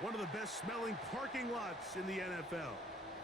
One of the best-smelling parking lots in the NFL.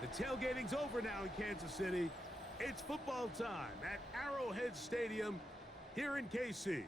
The tailgating's over now in Kansas City. It's football time at Arrowhead Stadium here in KC.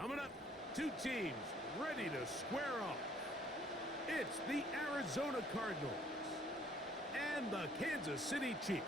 Coming up, two teams ready to square off. It's the Arizona Cardinals and the Kansas City Chiefs.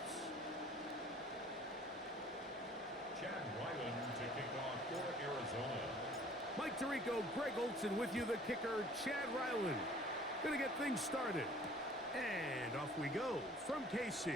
Chad Ryland to kick off for Arizona. Mike Tirico, Greg Olson with you, the kicker, Chad Ryland. Gonna get things started. And off we go from KC.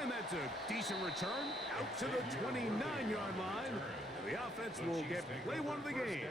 And that's a decent return out to the 29-yard line. And the offense will get play one of the game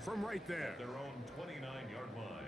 from right there. At their own 29-yard line.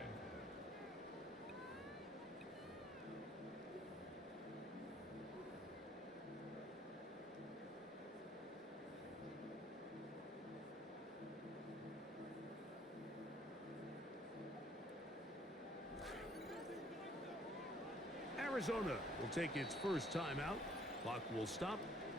Arizona will take its first time out. Clock will stop,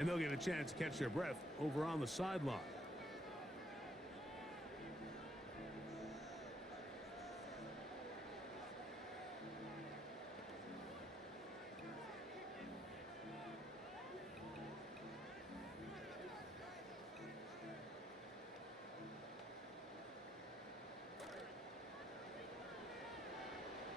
and they'll get a chance to catch their breath over on the sideline.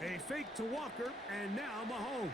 A fake to Walker, and now Mahomes.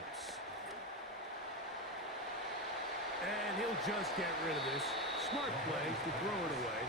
And he'll just get rid of this. Smart play to throw it away,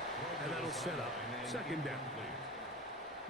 and that'll set up second down.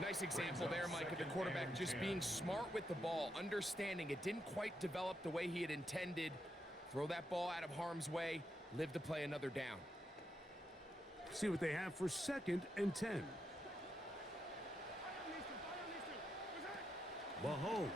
Nice example there, Mike, of the quarterback just being smart with the ball, understanding it didn't quite develop the way he had intended. Throw that ball out of harm's way, live to play another down. See what they have for 2nd and 10. Mahomes.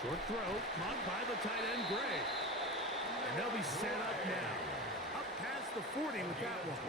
Short throw, caught by the tight end, Gray. And they'll be set up now. Up past the 40 with that one.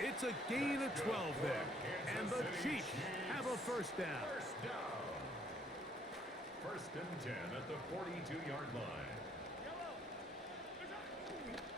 It's a gain of 12 there. And the Chiefs have a first down. First and 10 at the 42-yard line.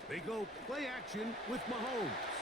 They go play action with Mahomes.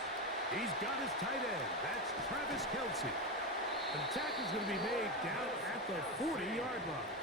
He's got his tight end. That's Travis Kelce. The attack is going to be made down at the 40-yard line.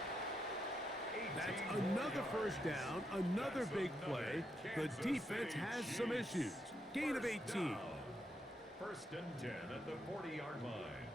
That's another first down, another big play. The defense has some issues. Gain of 18. First and 10 at the 40-yard line.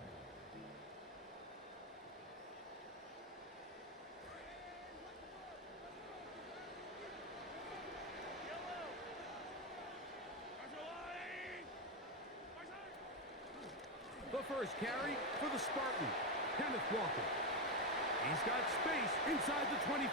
The first carry for the Spartan, Kenneth Walker. He's got space inside the 25.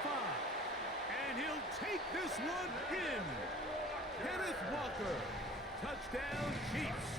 And he'll take this one in. Kenneth Walker. Touchdown, Chiefs.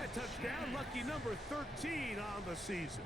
A touchdown, lucky number 13 on the season.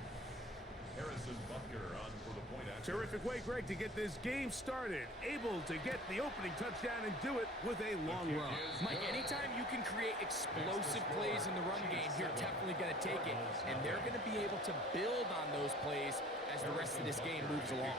Harrison Butker on for the point after. Terrific way, Greg, to get this game started. Able to get the opening touchdown and do it with a long run. Mike, anytime you can create explosive plays in the run game, you're definitely going to take it. And they're going to be able to build on those plays as the rest of this game moves along.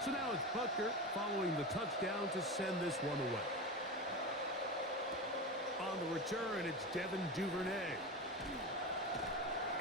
So now it's Butker following the touchdown to send this one away. On the return, it's Devin Duvernay.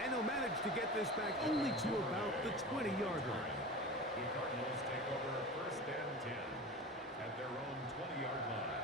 And he'll manage to get this back only to about the 20-yard line. The Cardinals take over first and 10 at their own 20-yard line.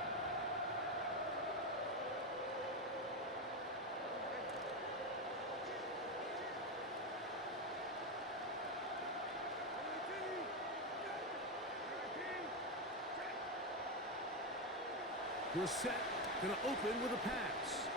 Brissett gonna open with a pass.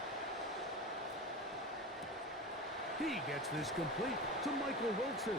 He gets this complete to Michael Wilson.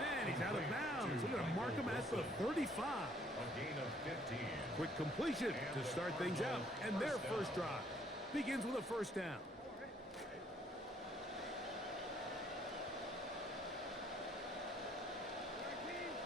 And he's out of bounds. They're gonna mark him at the 35. A gain of 15. Quick completion to start things out. And their first drive begins with a first down.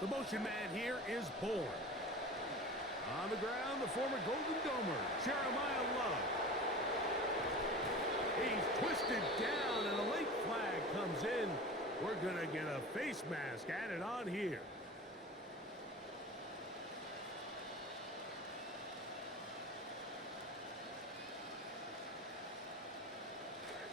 The motion man here is Bourne. On the ground, the former Golden Domer, Jeremiah Love. He's twisted down, and a late flag comes in. We're going to get a face mask added on here.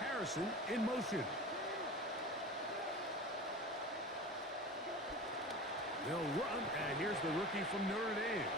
Harrison in motion. They'll run, and here's the rookie from Notre Dame.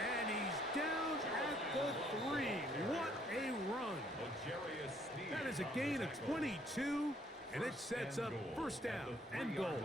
And he's down at the 3. What a run. That is a gain of 22, and it sets up first down and goal.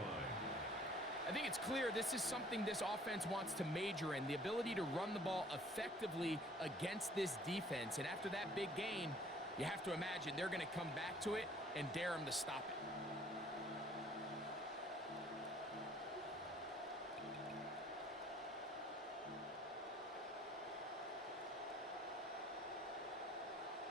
I think it's clear this is something this offense wants to major in, the ability to run the ball effectively against this defense. And after that big gain, you have to imagine they're going to come back to it and dare them to stop it.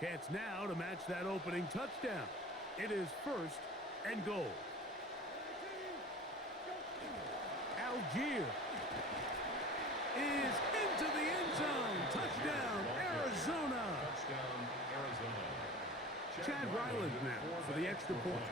Chance now to match that opening touchdown. It is first and goal. Algier is into the end zone. Touchdown, Arizona. Touchdown, Arizona. Chad Ryland now for the extra point.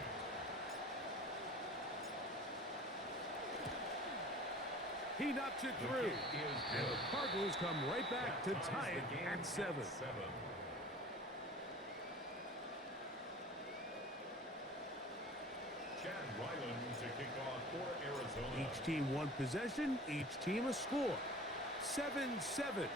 He knocks it through. And the Cardinals come right back to tie it at 7. Chad Ryland to kick off for Arizona. Each team one possession, each team a score. 7-7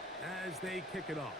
as they kick it off.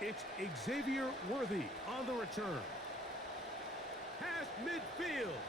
It's Xavier Worthy on the return. Past midfield.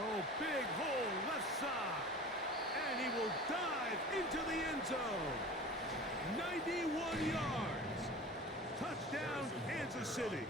Oh, big hole left side. And he will dive into the end zone. 91 yards. Touchdown, Kansas City.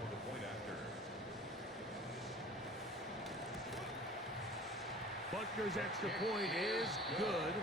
Buckner's extra point is good,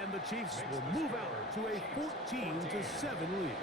and the Chiefs will move out to a 14-7 lead.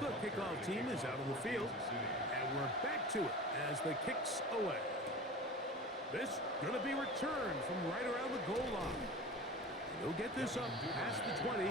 The kickoff team is out on the field, and we're back to it as the kick's away. This going to be returned from right around the goal line. They'll get this up past the 20.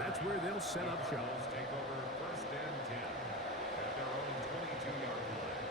That's where they'll set up shop. Take over first and 10 at their own 22-yard line.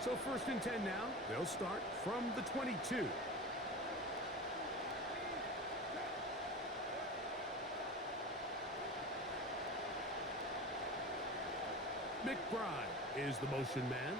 So first and 10 now. They'll start from the 22. McBride is the motion man.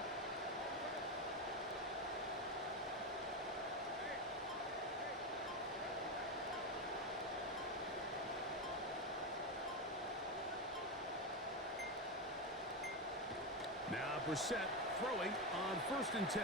Now Brissett throwing on first and 10.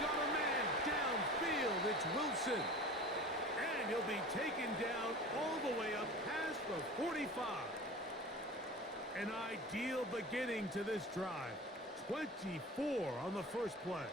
Got a man downfield. It's Wilson. And he'll be taken down all the way up past the 45. An ideal beginning to this drive. 24 on the first play.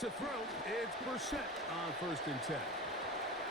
To throw, it's Brissett on first and 10.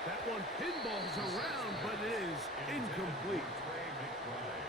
That one pinballs around, but it is incomplete.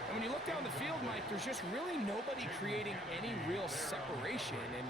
And when you look down the field, Mike, there's just really nobody creating any real separation. And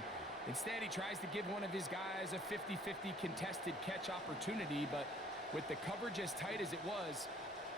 instead, he tries to give one of his guys a 50-50 contested catch opportunity. But with the coverage as tight as it was,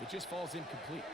it just falls incomplete.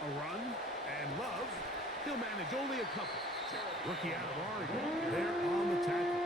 A run, and Love, he'll manage only a couple. Rookie out of Oregon, they're on the tackle.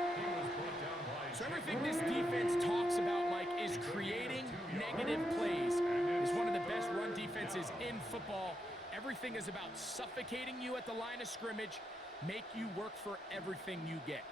So everything this defense talks about, Mike, is creating negative plays. It's one of the best run defenses in football. Everything is about suffocating you at the line of scrimmage, make you work for everything you get.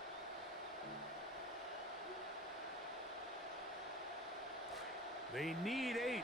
They need 8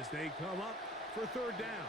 as they come up for third down.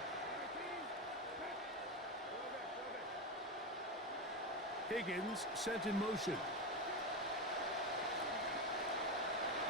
Higgins sent in motion.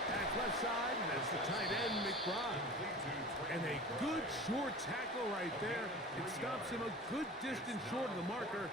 At Starts left side, and that's the tight end, McBride. And a good short tackle right there. It stops him a good distance short of the marker.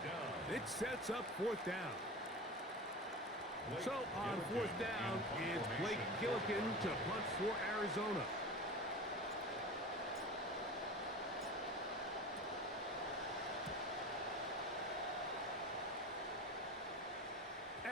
It sets up fourth down. So on fourth down, it's Blake Gillikin to punt for Arizona.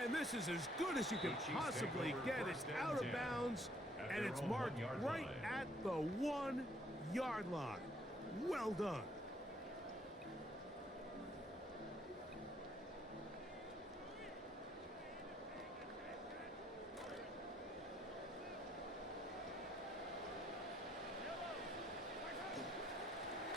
And this is as good as you can possibly get. It's out of bounds, and it's marked right at the 1-yard line. Well done.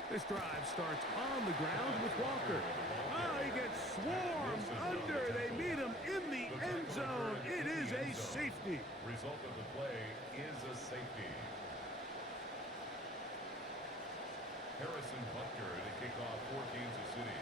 This drive starts on the ground with Walker. Oh, he gets swarmed under. They meet him in the end zone. It is a safety. Result of the play is a safety. Harrison Butker to kick off for Kansas City.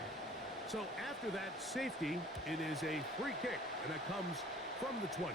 So after that safety, it is a free kick, and it comes from the 20.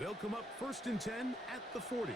They'll come up 1st and 10 at the 40.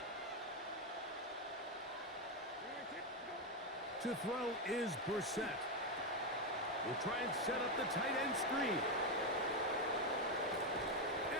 To throw is Brissett. We'll try and set up the tight end screen.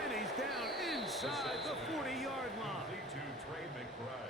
And he's down inside the 40-yard line.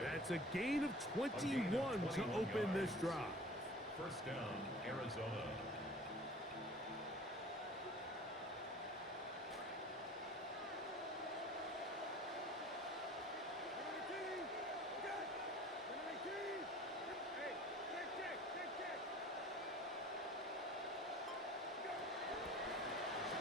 That's a gain of 21 to open this drive. First down, Arizona.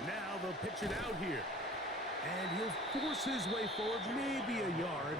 Now they'll pitch it out here. And he'll force his way forward, maybe a yard.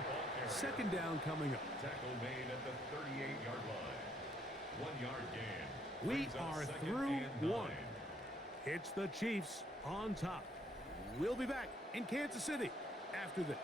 Second down coming up. Tackle made at the 38-yard line. 1-yard gain. We are through one. It's the Chiefs on top. We'll be back in Kansas City after this.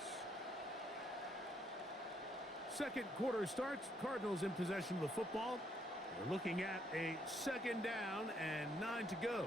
Second quarter starts. Cardinals in possession of the football. We're looking at a second down and 9 to go.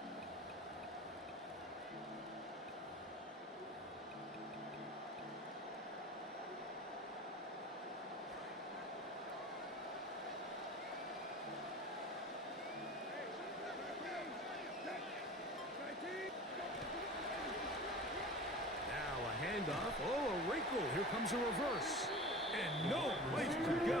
Handoff. Oh, a wrinkle. Here comes a reverse. And no place to go.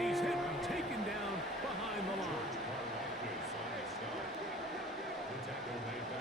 He's hit and taken down behind the line.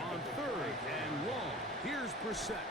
On 3rd and long, here's Brissett.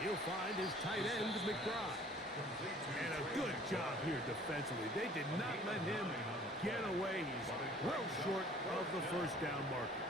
He'll find his tight end, McBride. And a good job here defensively. They did not let him get away. He's well short of the first down marker.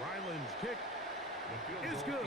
Ryland's kick is good.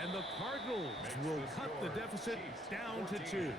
And the Cardinals will cut the deficit down to 2.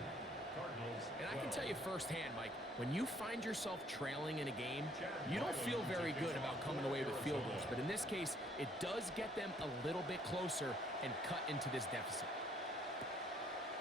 And I can tell you firsthand, Mike, when you find yourself trailing in a game, you don't feel very good about coming away with field goals. But in this case, it does get them a little bit closer and cut into this deficit.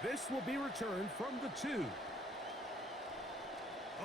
This will be returned from the 2.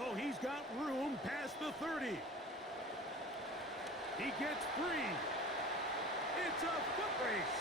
Oh, he's got room past the 30. He gets free. It's a foot race.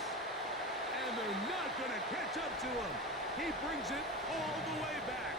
And they're not going to catch up to him. He brings it all the way back.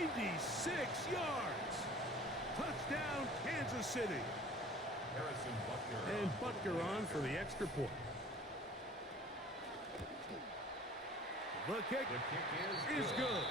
96 yards. Touchdown, Kansas City. And Butker on for the extra point. The kick is good.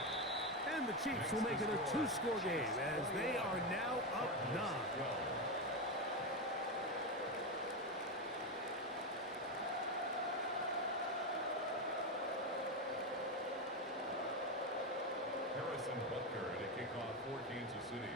And the Chiefs will make it a 2-score game as they are now up 9. Harrison Butker to kick off for Kansas City.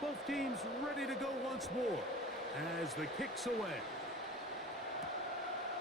Both teams ready to go once more as the kick's away.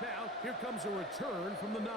Now, here comes a return from the 9.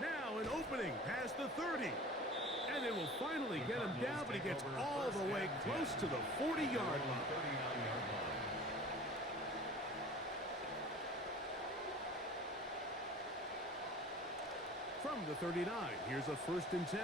Now an opening past the 30. And they will finally get him down, but he gets all the way close to the 40-yard line. From the 39, here's a 1st and 10.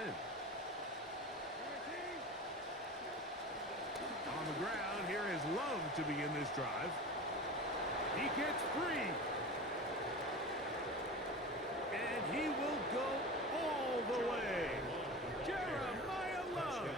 On the ground, here is Love to begin this drive. He gets free. And he will go all the way. Jeremiah Love.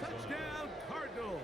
Touchdown, Cardinals.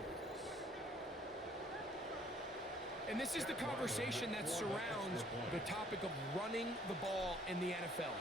And this is the conversation that surrounds the topic of running the ball in the NFL.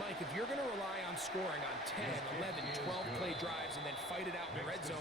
Mike, if you're going to rely on scoring on 10, 11, 12-play drives and then fight it out in the red zone,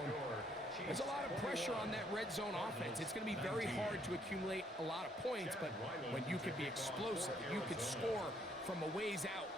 there's a lot of pressure on that red zone offense. It's going to be very hard to accumulate a lot of points, but when you can be explosive, you can score from a ways out,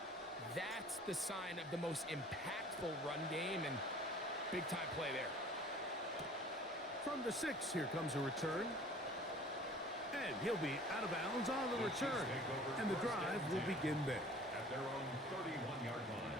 that's the sign of the most impactful run game, and big-time play there. From the 6, here comes a return. And he'll be out of bounds on the return. And the drive will begin there. At their own 31-yard line.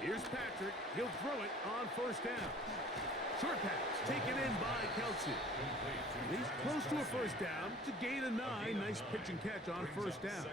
Here's Patrick. He'll throw it on 1st down. Short pass taken in by Kelsey. He's close to a 1st down to gain a 9. Nice pitch and catch on 1st down.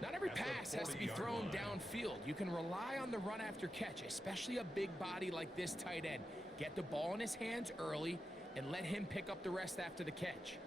Not every pass has to be thrown downfield. You can rely on the run after catch, especially a big body like this tight end. Get the ball in his hands early and let him pick up the rest after the catch.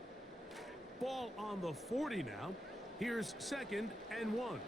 Ball on the 40 now. Here's 2nd and 1.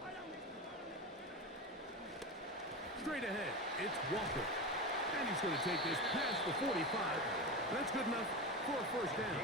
Straight ahead, it's Walker. And he's going to take this past the 45. That's good enough for a 1st down.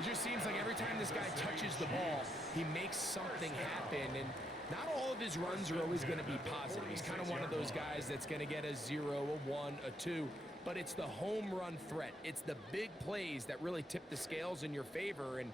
It just seems like every time this guy touches the ball, he makes something happen. And not all of his runs are always going to be positive. He's kind of one of those guys that's going to get a 0, a 1, a 2. But it's the home run threat. It's the big plays that really tip the scales in your favor. And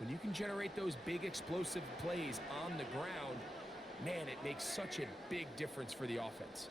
when you can generate those big explosive plays on the ground, man, it makes such a big difference for the offense.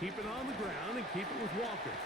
Keep it on the ground and keep it with Walker.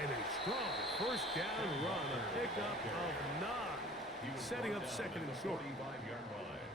And a strong 1st down run, a pickup of 9. Setting up 2nd and short. 45-yard line.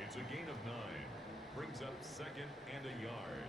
It's a gain of 9. Brings up 2nd and a yard.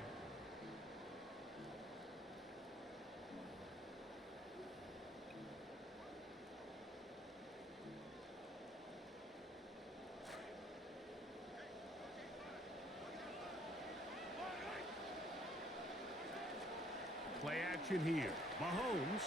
Play action here. Mahomes.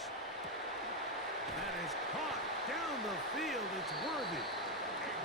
That is caught down the field. It's Worthy.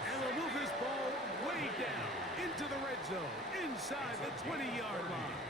And they'll move this ball way down into the red zone, inside the 20-yard line.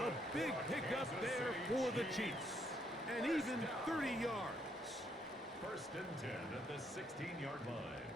A big pickup there for the Chiefs. And even 30 yards. 1st and 10 at the 16-yard line.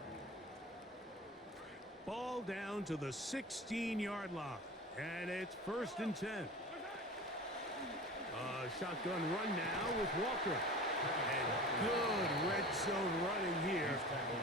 Ball down to the 16-yard line. And it's 1st and 10. Shotgun run now with Walker. And good red zone running here.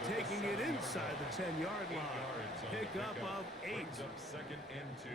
Taking it inside the 10-yard line. Pickup of 8. 2nd and 2.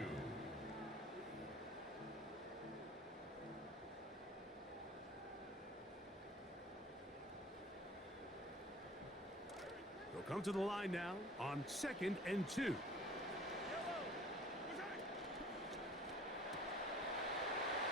They'll come to the line now on 2nd and 2.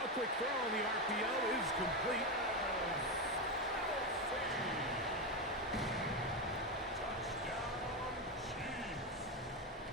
A quick throw on the RPO is complete.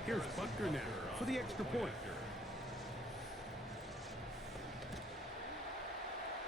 Here's Butker now for the extra point.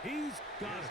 He's got it.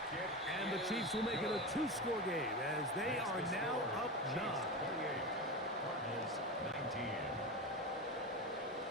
And the Chiefs will make it a 2-score game as they are now up 9.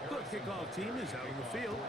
The kickoff team is out on the field.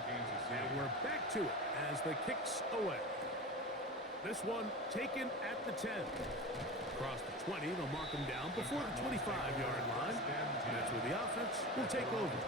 And we're back to it as the kick's away. This one taken at the 10. Across the 20, they'll mark him down before the 25-yard line. And that's where the offense will take over.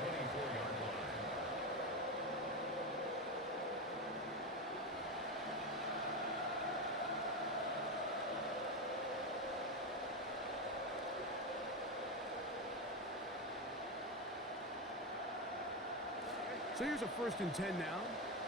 So here's a 1st and 10 now.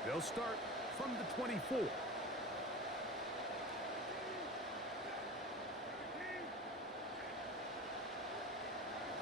They'll start from the 24.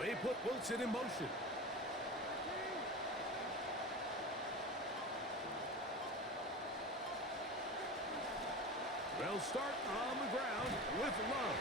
They put Wilson in motion. They'll start on the ground with Love.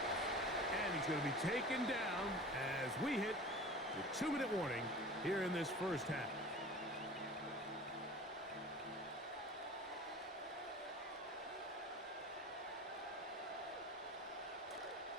And he's going to be taken down as we hit the 2-minute warning here in this first half.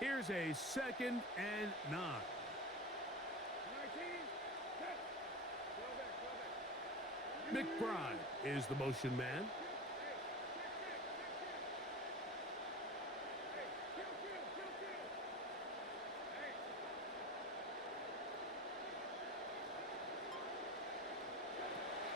Here's a 2nd and 9. McBride is the motion man.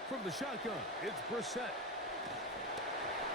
From the shotgun, it's Brissett.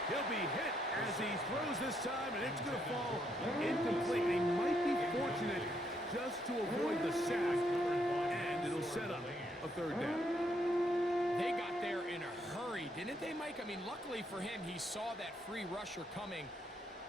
He'll be hit as he throws this time, and it's going to fall incomplete. He might be fortunate just to avoid the sack, and it'll set up a 3rd down. They got there in a hurry, didn't they, Mike? I mean, luckily for him, he saw that free rusher coming,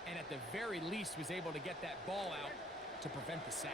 and at the very least was able to get that ball out to prevent the sack.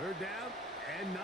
3rd down and 9.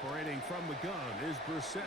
Operating from the gun is Brissett.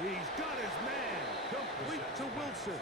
He's got his man. Complete to Wilson.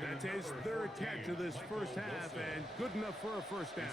That's his 3rd catch of this first half, and good enough for a 1st down.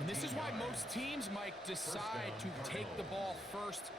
And this is why most teams, Mike, decide to take the ball first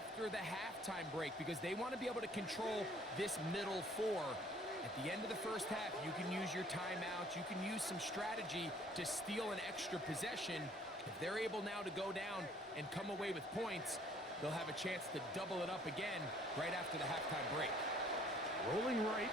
after the halftime break, because they want to be able to control this middle 4. At the end of the first half, you can use your timeouts. You can use some strategy to steal an extra possession. If they're able now to go down and come away with points, they'll have a chance to double it up again right after the halftime break. Rolling right.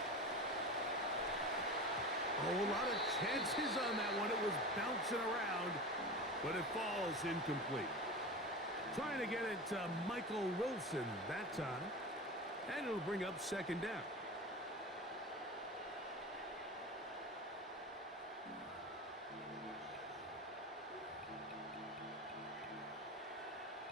Oh, a lot of chances on that one. It was bouncing around, but it falls incomplete. Trying to get it to Michael Wilson that time, and it'll bring up 2nd down.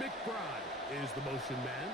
McBride is the motion man.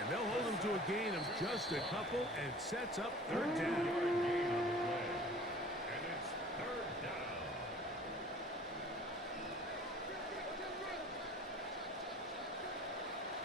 And they'll hold him to a gain of just a couple, and sets up 3rd down.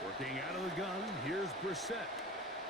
Working out of the gun, here's Brissett.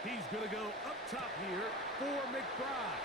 He's going to go up top here for McBride.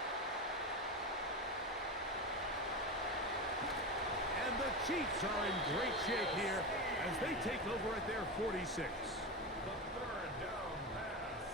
And the Chiefs are in great shape here as they take over at their 46. The 3rd down pass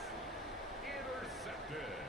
intercepted.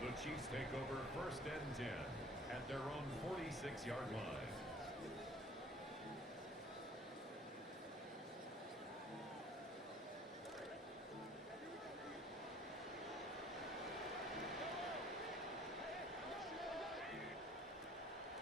The Chiefs take over 1st and 10 at their own 46-yard line.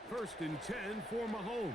First and 10 for Mahomes.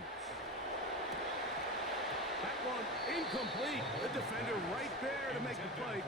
That one incomplete. The defender right there to make the play.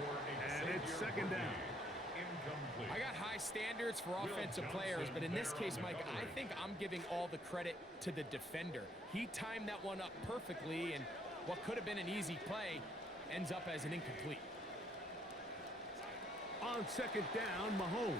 And it's 2nd down. I got high standards for offensive players, but in this case, Mike, I think I'm giving all the credit to the defender. He timed that one up perfectly, and what could have been an easy play ends up as an incomplete. On 2nd down, Mahomes.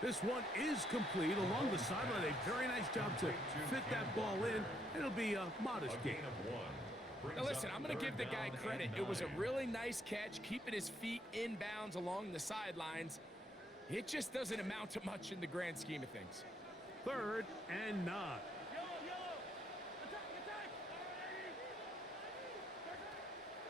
This one is complete along the sideline. A very nice job to fit that ball in, and it'll be a modest gain. Now listen, I'm going to give the guy credit. It was a really nice catch, keeping his feet in bounds along the sidelines. It just doesn't amount to much in the grand scheme of things. 3rd and 9.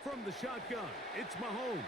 From the shotgun, it's Mahomes.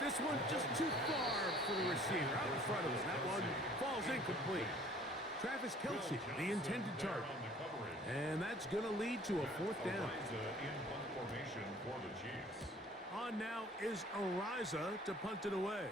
This one just too far for the receiver. Out in front of him. That one falls incomplete. Travis Kelce, the intended target. And that's going to lead to a fourth down. On now is Ariza to punt it away.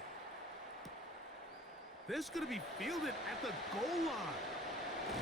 This is going to be fielded at the goal line.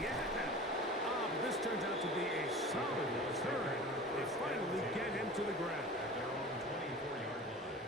Yeah. This turns out to be a solid return. They finally get him to the ground. At their own 24-yard line.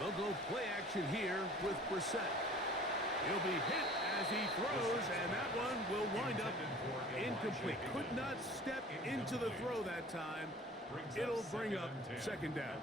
They'll go play action here with Brissett. He'll be hit as he throws, and that one will wind up incomplete. Could not step into the throw that time. It'll bring up second down.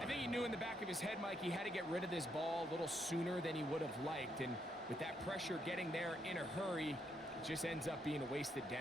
I think he knew in the back of his head, Mike, he had to get rid of this ball a little sooner than he would have liked. And with that pressure getting there in a hurry, it just ends up being a wasted down.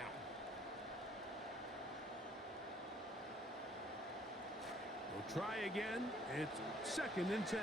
We'll try again. It's 2nd and 10.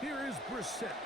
Here is Brissett.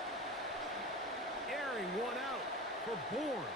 Airing one out for Bourne.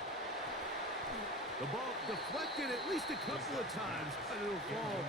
The ball deflected at least a couple of times, but it'll fall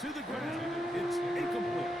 to the ground. It's incomplete.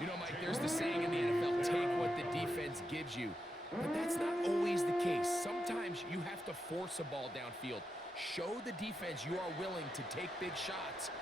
You know, Mike, there's the saying in the NFL, take what the defense gives you. But that's not always the case. Sometimes you have to force a ball downfield. Show the defense you are willing to take big shots.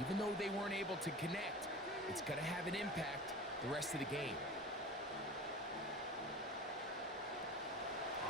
Even though they weren't able to connect, it's going to have an impact the rest of the game.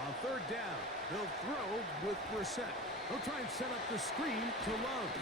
On 3rd down, they'll throw with Brissett. They'll try and set up the screen to Love.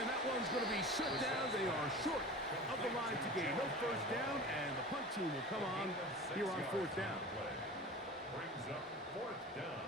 And that one's going to be shut down. They are short of the line to gain no first down, and the punt team will come on here on 4th down. Brings up 4th down.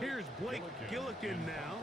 Here's Blake Gillikin now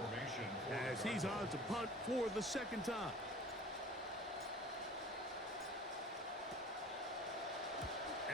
as he's on to punt for the 2nd time.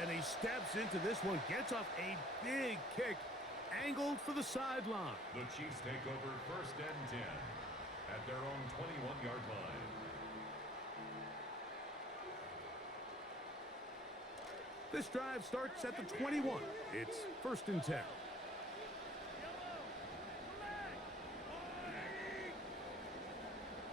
And he steps into this one, gets off a big kick, angled for the sideline. The Chiefs take over 1st and 10 at their own 21-yard line. This drive starts at the 21. It's 1st and 10.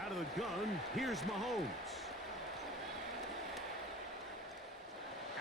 Out of the gun, here's Mahomes.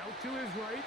Out to his right.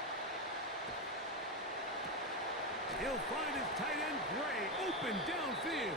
He'll find his tight end, Gray, open downfield.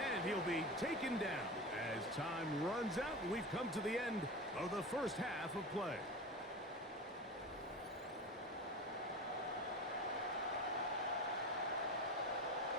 And he'll be taken down as time runs out, and we've come to the end of the first half of play.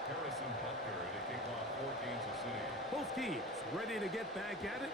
Harrison Butker to kick off for Kansas City. Both teams ready to get back at it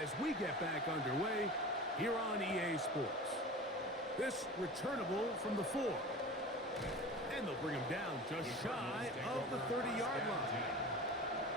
as we get back underway here on EA Sports. This returnable from the 4. And they'll bring him down just shy of the 30-yard line.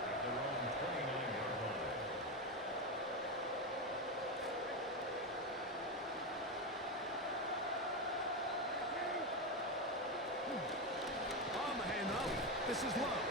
At their own 29-yard line. On the handoff, this is Love.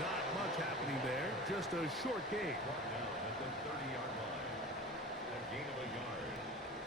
Not much happening there, just a short gain. Brought down at the 30-yard line. A gain of a yard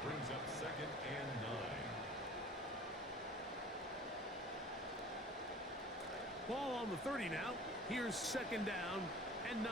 brings up 2nd and 9. Ball on the 30 now. Here's 2nd down and 9.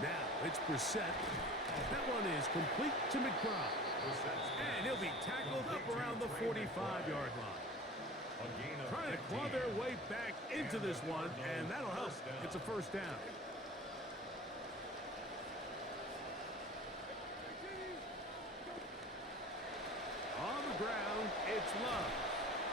Now it's Brissett. That one is complete to McBride. And he'll be tackled up around the 45-yard line. Trying to claw their way back into this one, and that'll help. It's a 1st down. It's Love.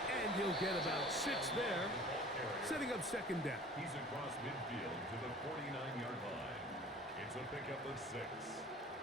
And he'll get about 6 there, setting up second down. He's across midfield to the 49-yard line. It's a pickup of 6.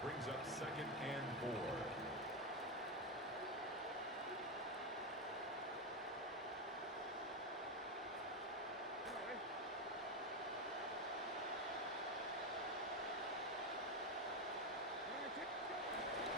Brings up second and 4.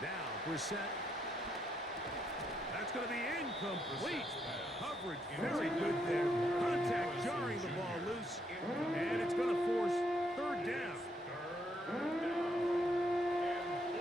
Now, Brissett. That's going to be incomplete. Coverage very good there. Contact jarring the ball loose. And it's going to force third down. Third down. And 4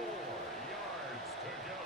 yards to go.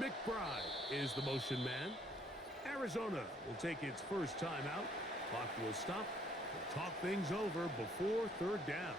McBride is the motion man. Arizona will take its first time out. Clock will stop. We'll talk things over before third down.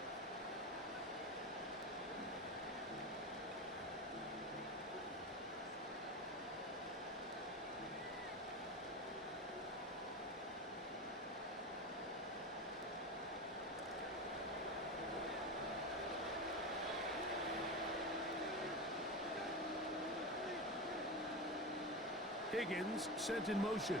Higgins sent in motion.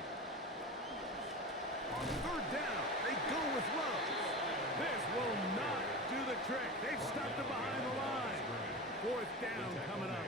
On third down, they go with Love. This will not do the trick. They've stopped it behind the line. Fourth down coming up.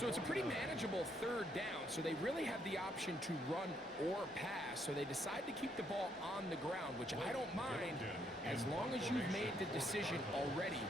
So it's a pretty manageable third down, so they really have the option to run or pass, so they decide to keep the ball on the ground, which I don't mind as long as you've made the decision already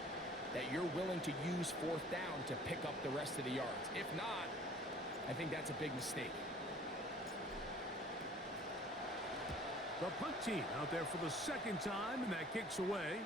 that you're willing to use fourth down to pick up the rest of the yards. If not, I think that's a big mistake. The punt team out there for the second time, and that kicks away.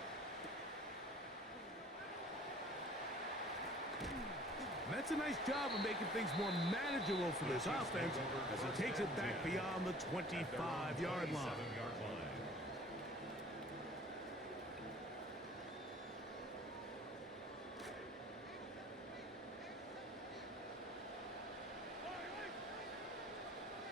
And that's a nice job of making things more manageable for this offense as it takes it back beyond the 25-yard line.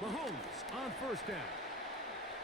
Mahomes on first down.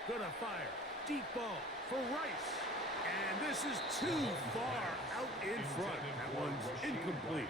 Gonna fire. Deep ball for Rice. And this is too far out in front. That one's incomplete.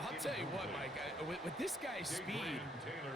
I'll tell you what, Mike, with this guy's speed,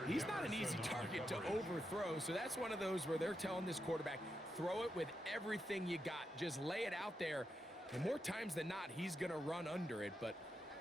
he's not an easy target to overthrow. So that's one of those where they're telling this quarterback, throw it with everything you got. Just lay it out there. And more times than not, he's going to run under it. But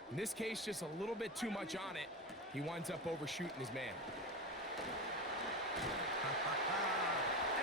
in this case, just a little bit too much on it. He winds up overshooting his man.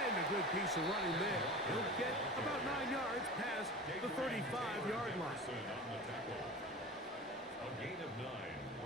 And a good piece of running there. He'll get about 9 yards past the 35-yard line. A gain of 9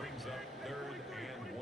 brings up third and 1.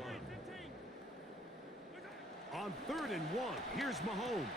On third and 1, here's Mahomes.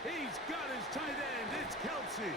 He's got his tight end. It's Kelsey.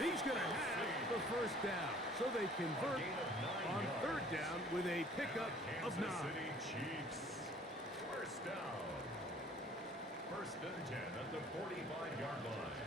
He's going to have the first down. So they convert on third down with a pickup of 9. Chiefs. First down. First and 10 at the 45-yard line.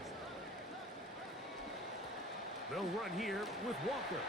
They'll run here with Walker.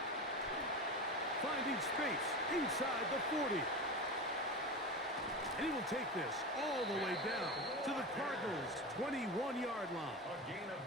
Finding space inside the 40. And he will take this all the way down to the Cardinals' 21-yard line. A gain of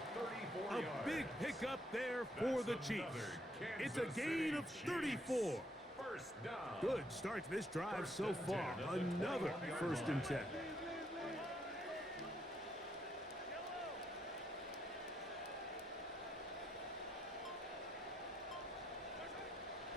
34 yards. A big pickup there for the Chiefs. It's a gain of 34. First down. Good start to this drive so far. Another first and 10.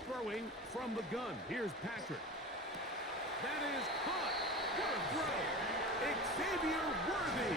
Throwing from the gun. Here's Patrick. That is caught. What a throw. Xavier Worthy.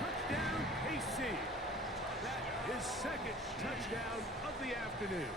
Touchdown, KC. That is second touchdown of the afternoon.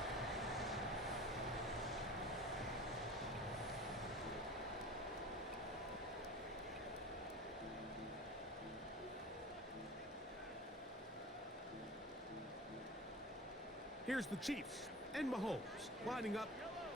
Here's the Chiefs and Mahomes lining up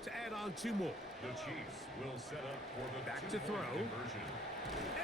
to add on 2 more. The Chiefs will set up for the Back to throw. conversion.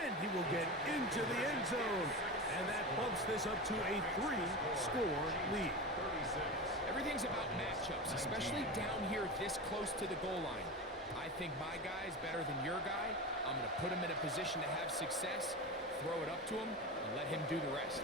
And he will get into the end zone. And that bumps this up to a 3-score lead. 36. Everything things about matchups, especially down here this close to the goal line. I think my guy is better than your guy. I'm going to put him in a position to have success, throw it up to him, and let him do the rest.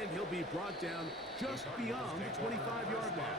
And he'll be brought down just beyond the 25-yard line.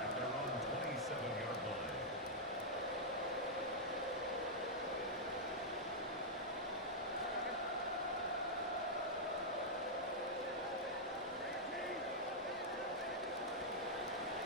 At their own 27-yard line.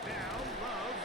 Now, Love,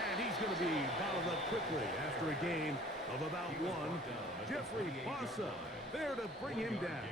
and he's going to be bottled up quickly after a gain of about one. Jeffrey Bossa there to bring him down.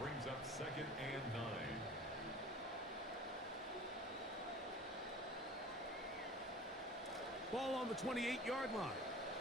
Brings up 2nd and 9. Ball on the 28-yard line.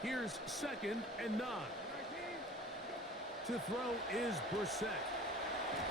Here's 2nd and 9. To throw is Brissett.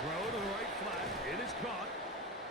Throw to the right flat. It is caught.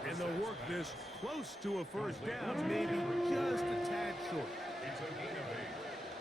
And they'll work this close to a first down, maybe just a tad short. It's a gain of 8.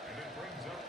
And it brings up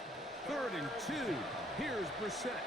3rd and 2. Here's Brissett.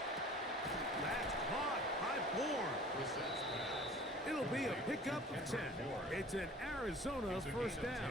That's caught by Bourne. Brissett's pass. It'll be a pickup of 10. It's an Arizona It's a first gain of down. 10.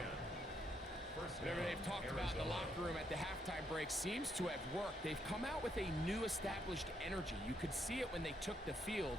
First Whatever down, they've talked about in the Arizona. locker room at the halftime break seems to have worked. They've come out with a new established energy. You could see it when they took the field.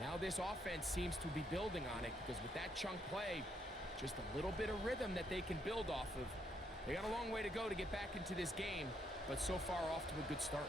Now this offense seems to be building on it because with that chunk play, just a little bit of rhythm that they can build off of. They got a long way to go to get back into this game, but so far off to a good start.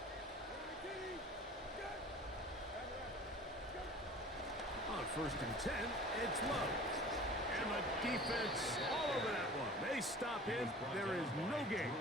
On 1st and 10, it's Love. And the defense all over that one. They stop him. There is no gain.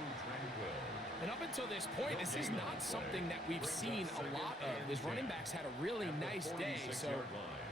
And up until this point, this is not something that we've seen a lot of. His running backs had a really nice day. So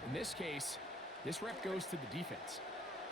in this case, this rep goes to the defense.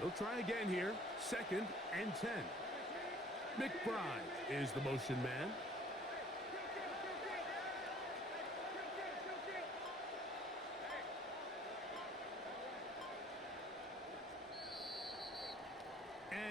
They'll try again here. 2nd and 10. McBride is the motion man.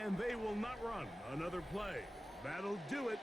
And they will not run another play. That'll do it.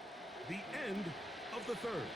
The end of the 3rd.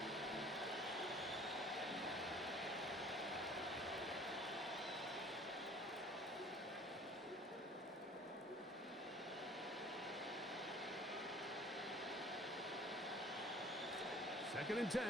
Second and 10.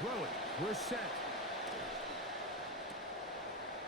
Throw it. We're set.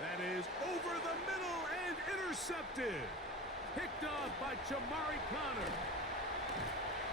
That is over the middle and intercepted. Picked off by Jamari Connor.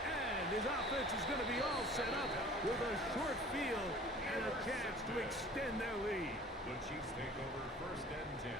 And his offense is going to be all set up with a short field and a chance to extend their lead. The Chiefs take over 1st and 10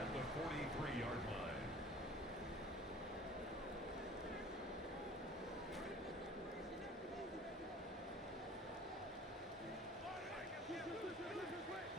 at the 43-yard line.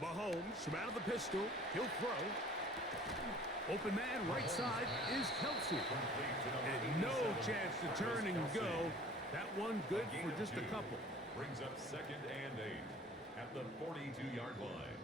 Mahomes from out of the pistol. He'll throw. Open man right side is Kelsey. And no chance to turn and go. That one good for just a couple. Brings up 2nd and 8 at the 42-yard line.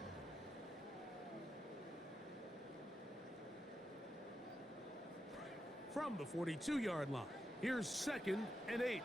From the 42-yard line, here's 2nd and 8.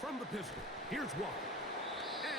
From the pistol, here's Walker.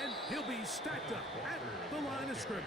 And he'll be stacked up at the line of scrimmage.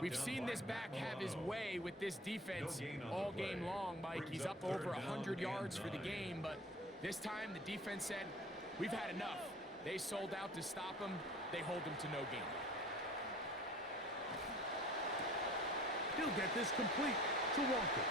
We've seen this back have his way with this defense all game long, Mike. He's up over 100 yards for the game, but this time the defense said, we've had enough. They sold out to stop him. They hold him to no gain. He'll get this complete to Walker.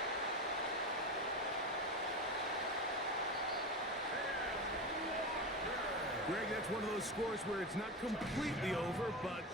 Greg, that's one of those scores where it's not completely over, but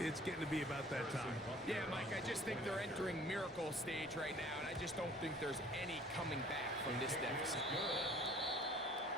it's getting to be about that time. Yeah, Mike, I just think they're entering miracle stage right now, and I just don't think there's any coming back from this deficit.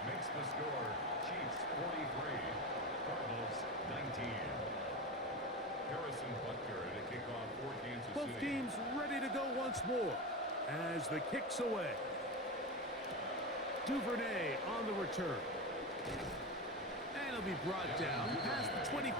Makes the score Chiefs 43, Cardinals 19. Harrison Butker at a kickoff for Kansas City. Both teams ready to go once more as the kick's away. Duvernay on the return. And he'll be brought down past the 25.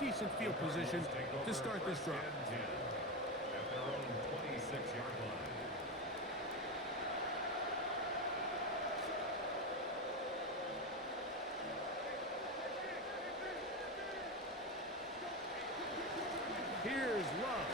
Decent field position to start this drive. At their own 26-yard line. Here's Love.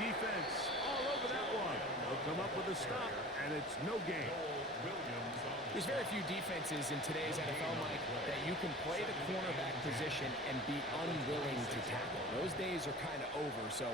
Defense all over that one. They'll come up with a stop, and it's no gain. There's very few defenses in today's NFL, Mike, that you can play the cornerback position and be unwilling to tackle. Those days are kind of over, so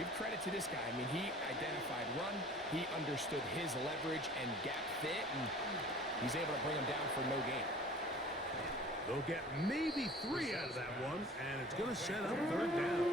give credit to this guy. I mean, he identified run, he understood his leverage and gap fit, and he's able to bring him down for no gain. They'll get maybe 3 out of that one, and it's going to set up 3rd down.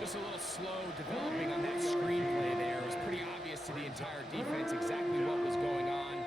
Just a little slow developing on that screenplay there. It was pretty obvious to the entire defense exactly what was going on.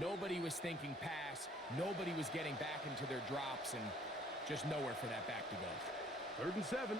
Nobody was thinking pass. Nobody was getting back into their drops, and just nowhere for that back to go. 3rd and 7.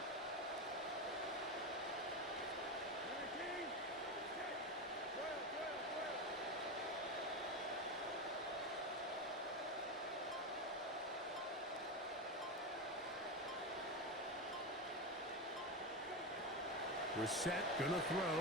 Brissett gonna throw.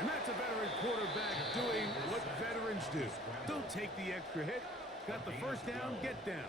And that's a veteran quarterback doing what veterans do. Don't take the extra hit. Got the first down, get down.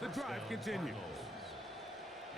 The drive continues.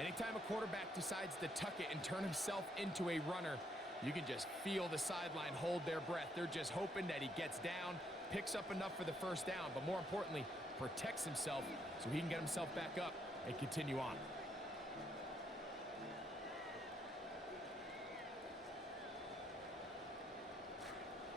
Anytime a quarterback decides to tuck it and turn himself into a runner, you can just feel the sideline hold their breath. They're just hoping that he gets down, picks up enough for the first down, but more importantly, protects himself so he can get himself back up and continue on.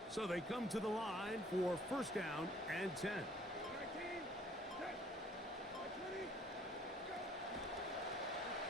So they come to the line for first down and 10.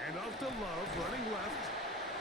And off to Love, running left.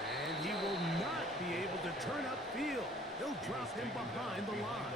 And he will not be able to turn upfield. They'll drop him behind the line.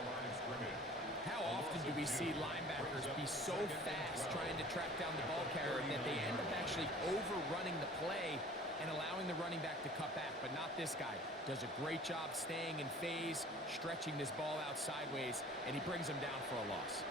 How often do we see linebackers be so fast trying to track down the ball carrier that they end up actually overrunning the play and allowing the running back to cut back? But not this guy. Does a great job staying in phase, stretching this ball out sideways, and he brings him down for a loss.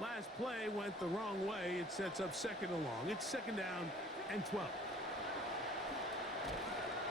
Last play went the wrong way. It sets up 2nd and long. It's 2nd down and 12.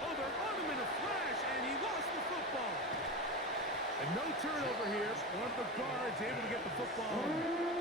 Oh, they're on him in a flash, and he lost the football. And no turnover here. One of the guards able to get the football,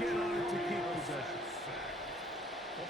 get on it to keep possession.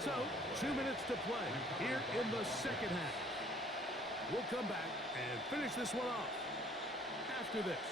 So, 2 minutes to play here in the 2nd half. We'll come back and finish this one off after this.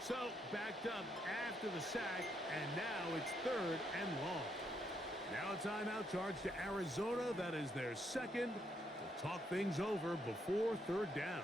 So, backed up after the sack, and now it's 3rd and long. Now a timeout charge to Arizona. That is their 2nd. We'll talk things over before 3rd down.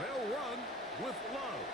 They'll run with Love.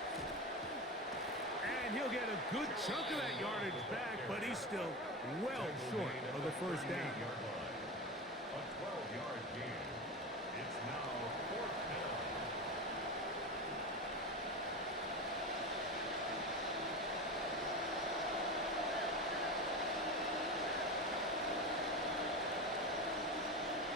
And he'll get a good chunk of that yardage back, but he's still well short of the first down. A 12-yard gain. It's now 4th down.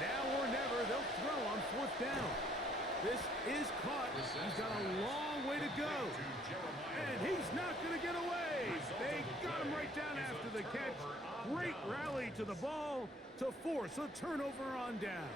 Now or never, they'll throw on 4th down. This is caught. He's got a long way to go. And he's not going to get away. They got him right down after the catch. Great rally to the ball to force a turnover on down.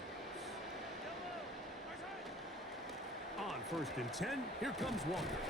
first and 10. Here comes Walker.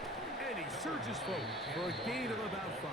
And he surges forward for a gain of about 5.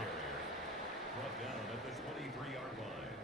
Brought down at the 23-yard line.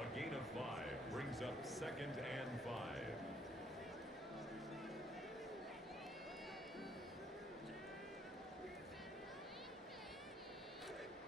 A gain of 5 brings up 2nd and 5.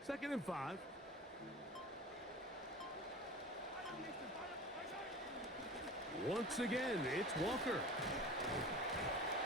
Second and 5. Once again, it's Walker.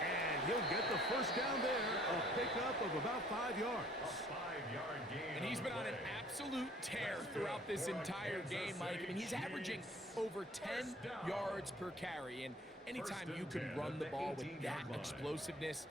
And he'll get the first down there. A pickup of about 5 yards. A 5-yard gain. And he's been on an absolute tear throughout this entire game, Mike. I mean, he's averaging over 10 yards per carry. And anytime you can run the ball with that explosiveness,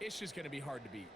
it's just going to be hard to beat.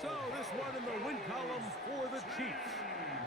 So this one in the win column for the Chiefs.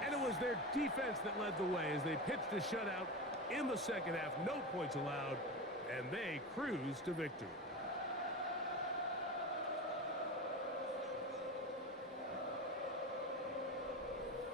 And it was their defense that led the way as they pitched a shutout in the second half. No points allowed, and they cruised to victory.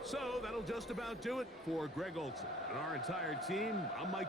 So that'll just about do it for Greg Olson and our entire team. I'm Mike.